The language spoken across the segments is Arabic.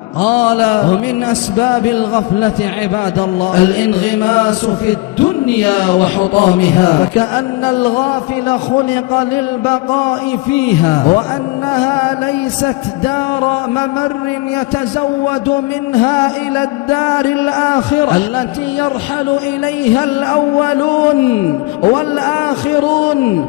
قال: ومن أسباب الغفلة عباد الله الانغماس في الدنيا وحطامها، فكأن الغافل خلق للبقاء فيها، وأنها ليست دار ممر يتزود منها إلى الدار الآخرة التي يرحل إليها الأولون والآخرون،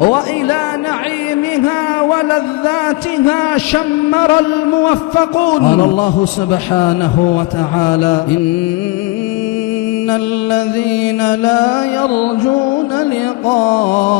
وإلى نعيمها ولذاتها شمر الموفقون. قال الله سبحانه وتعالى: إن الذين لا يرجون لقاءنا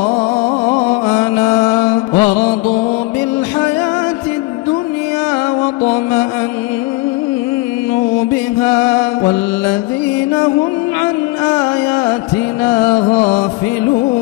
ورضوا بالحياة الدنيا واطمأنوا بها والذين هم عن آياتنا غافلون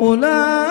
أولئك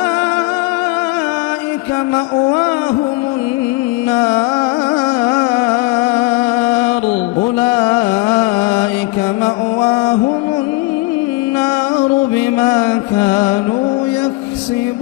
مأواهم النار بما كانوا يكسبون.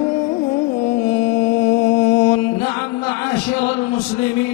نعم معاشر المسلمين،